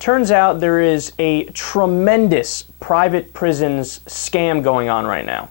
Turns out there is a tremendous private prisons scam going on right now.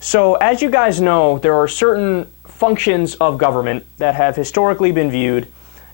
So as you guys know, there are certain functions of government that have historically been viewed,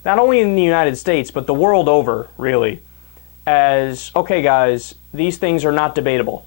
not only in the United States, but the world over, really, as, okay guys, these things are not debatable.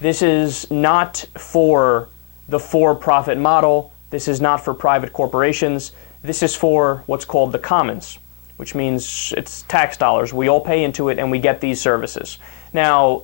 This is not for the for-profit model. This is not for private corporations. This is for what's called the commons, which means it's tax dollars. We all pay into it and we get these services. Now,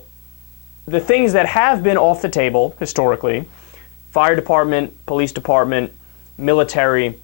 the things that have been off the table historically, fire department, police department, military,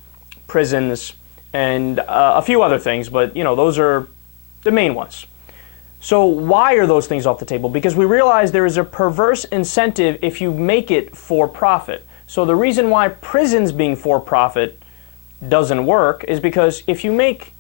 prisons, and a few other things, but those are the main ones. So why are those things off the table? Because we realize there is a perverse incentive if you make it for profit. So the reason why prisons being for profit doesn't work is because if you make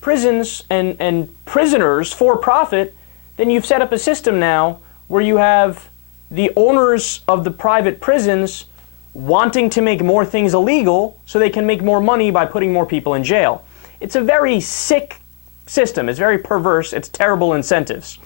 prisons and prisoners for profit, then you've set up a system now where you have the owners of the private prisons wanting to make more things illegal so they can make more money by putting more people in jail. It's a very sick system. It's very perverse. It's terrible incentives.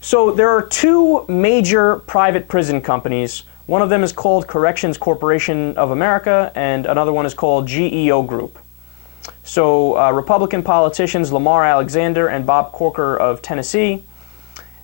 So there are two major private prison companies. One of them is called Corrections Corporation of America, and another one is called GEO Group. So Republican politicians Lamar Alexander and Bob Corker of Tennessee,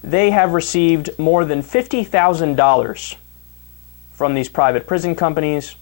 they have received more than $50,000 from these private prison companies.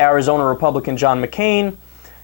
Arizona Republican John McCain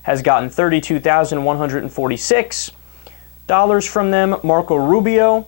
has gotten $32,146 from them. Marco Rubio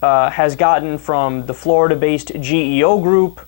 has gotten from the Florida-based GEO Group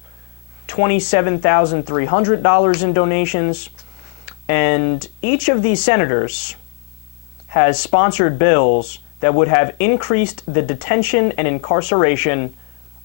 $27,300 in donations. And each of these senators has sponsored bills that would have increased the detention and incarceration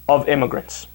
of immigrants.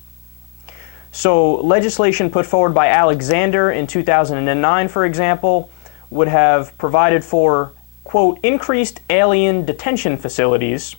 So legislation put forward by Alexander in 2009, for example, would have provided for, quote, increased alien detention facilities.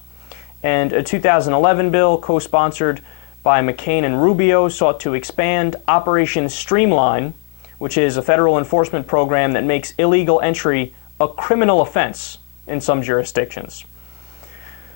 And a 2011 bill co-sponsored by McCain and Rubio sought to expand Operation Streamline, which is a federal enforcement program that makes illegal entry a criminal offense in some jurisdictions.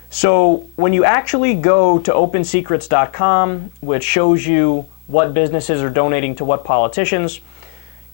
So when you actually go to opensecrets.com, which shows you what businesses are donating to what politicians,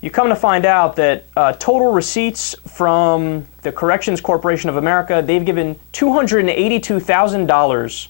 you come to find out that total receipts from the Corrections Corporation of America, they've given $282,000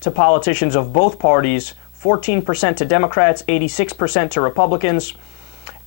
to politicians of both parties, 14% to Democrats, 86% to Republicans.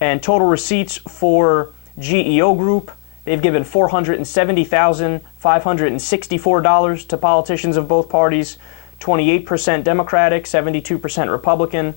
And total receipts for GEO Group, they've given $470,564 to politicians of both parties, 28% Democratic, 72% Republican.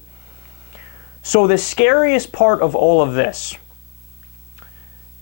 So the scariest part of all of this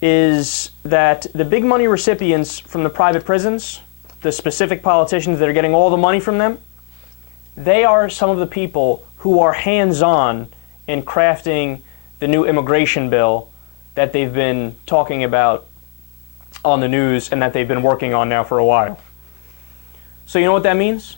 is that the big money recipients from the private prisons, the specific politicians that are getting all the money from them, they are some of the people who are hands-on in crafting the new immigration bill that they've been talking about on the news and that they've been working on now for a while. So you know what that means?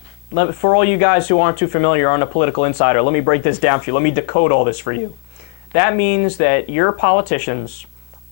For all you guys who aren't too familiar, aren't a political insider, let me break this down for you. Let me decode all this for you. That means that your politicians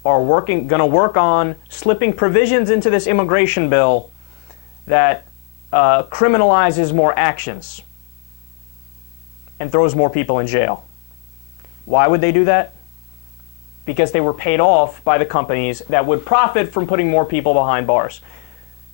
are going to work on slipping provisions into this immigration bill that criminalizes more actions and throws more people in jail. Why would they do that? Because they were paid off by the companies that would profit from putting more people behind bars.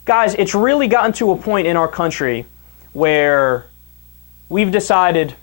Guys, it's really gotten to a point in our country where we've decided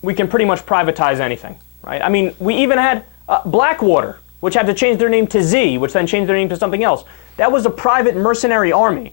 we can pretty much privatize anything, right? I mean, we even had Blackwater, which had to change their name to Z, which then changed their name to something else. That was a private mercenary army,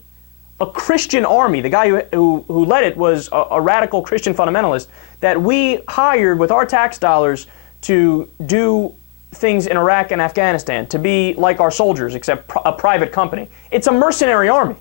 a Christian army. The guy who led it was a radical Christian fundamentalist that we hired with our tax dollars to do things in Iraq and Afghanistan, to be like our soldiers, except a private company. It's a mercenary army.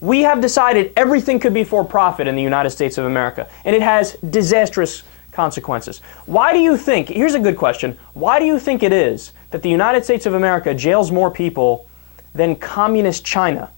We have decided everything could be for profit in the United States of America, and it has disastrous consequences. Why do you think, here's a good question, why do you think it is that the United States of America jails more people than communist China,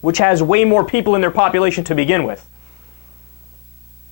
which has way more people in their population to begin with?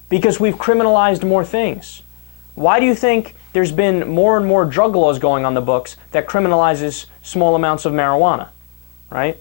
Because we've criminalized more things. Why do you think there's been more and more drug laws going on the books that criminalizes small amounts of marijuana, right?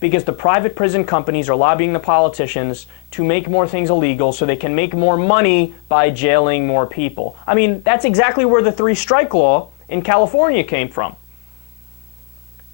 because the private prison companies are lobbying the politicians to make more things illegal so they can make more money by jailing more people. I mean, that's exactly where the 3-strike law in California came from.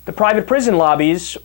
The private prison lobbies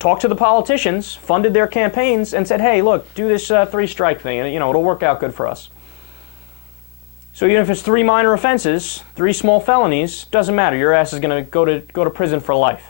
talked to the politicians, funded their campaigns, and said, hey, look, do this 3-strike thing, and it'll work out good for us. So even if it's 3 minor offenses, 3 small felonies, doesn't matter. Your ass is going to go to prison for life.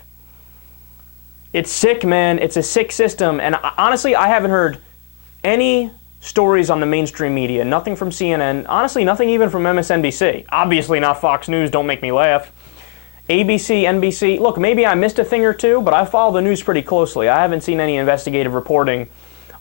It's sick, man. It's a sick system. And honestly, I haven't heard any stories on the mainstream media. Nothing from CNN. Honestly, nothing even from MSNBC. Obviously not Fox News. Don't make me laugh. ABC, NBC. Look, maybe I missed a thing or two, but I follow the news pretty closely. I haven't seen any investigative reporting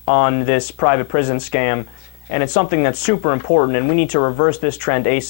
on this private prison scam. And it's something that's super important, and we need to reverse this trend ASAP.